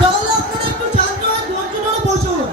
তাহলে আপনারা একটু শান্ত হয়ে ধৈর্য ধরে বসুন।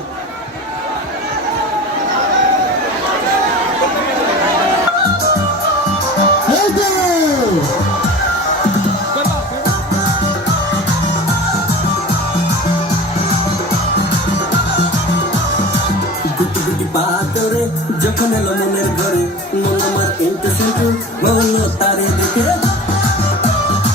পাতরে যখন এলো মনের ঘরে, মন আমার ইন্টু সেন্টু হলো তারে দেখে।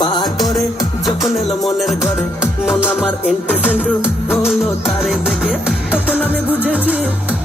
পা করে যখন এলো মনের ঘরে, মন আমার ইন্টু সেন্টু হলো তারে দেখে। তখন আমি বুঝেছি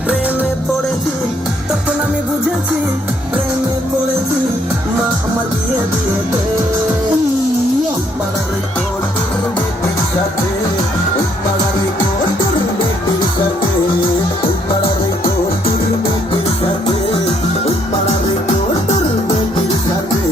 প্রেমে পড়েছি, তখন আমি বুঝেছি প্রেমে পড়েছি। মা আমার বিয়ে দিয়েছে পাড়ার কোটির বেটির সাথে, পাড়ার কোটির বেটির সাথে, পাড়ার কোটির বেটির সাথে, পাড়ার কোটির বেটির সাথে।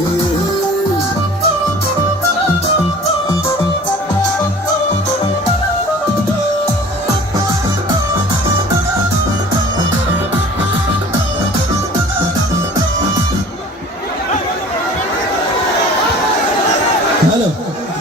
হ্যালো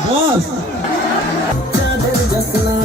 বস, চাঁদের জ্যোৎস্না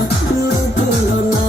তুলো না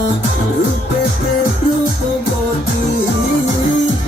রূপেতে রূপবতী।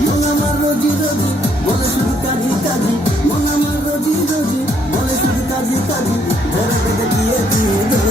মন আমার রোজি রোজি বলে শুধু কাজী কাজী, মন আমার রোজি রোজি বলে শুধু কাজী কাজী। ধরে বেঁধে দিয়ে দিবে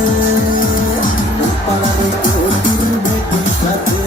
পাড়ারে কোটির বেটির সাথে,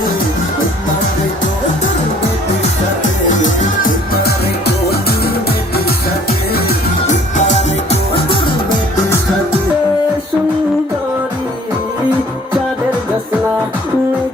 পাড়ারে কোটির বেটির সাথে, পাড়ারে কোটির বেটির সাথে, পাড়ারে কোটির বেটির সাথে। সুন্দরী চাঁদের জ্যোৎস্না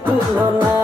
তুলনা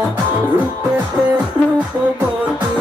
রূপেতে রূপবতী।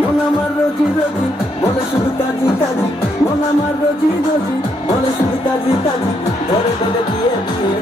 মন আমার রোজি রোজি বলে শুধু কাজী কাজী, মন আমার রোজি রোজি বলে শুধু কাজী কাজী। ধরে ধরে দিয়ে দিয়ে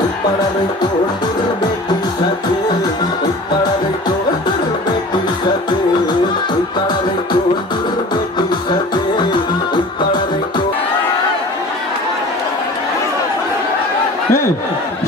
ওই পাড়ার কোটির বেটির সাথে, ওই পাড়ার কোটির বেটির সাথে, ওই পাড়ার কোটির বেটির সাথে, ওই পাড়ার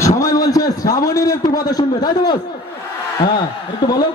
সবাই বলছে শ্রাবণীর একটু কথা শুনবে, তাই তো বস? হ্যাঁ একটু বলো।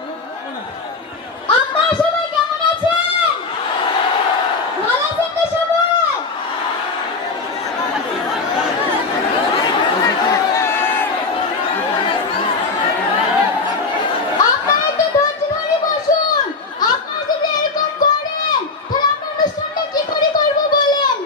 আপনারা সবাই কেমন আছেন? ভালো আছেন তো সবাই? আপনারা একটু ধৈর্য ধরে বসুন। আপনারা যদি এরকম করেন তাহলে আমরা অনুষ্ঠানটা কি করে করব বলেন?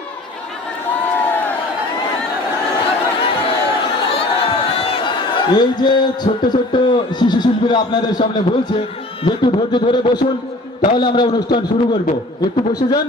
এই যে ছোট্ট ছোট্ট শিশু শিল্পীরা আপনাদের সামনে বলছে যে একটু ধৈর্য ধরে বসুন, তাহলে আমরা অনুষ্ঠান শুরু করব। একটু বসে যান,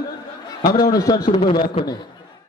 আমরা অনুষ্ঠান শুরু করবো এক্ষুনি।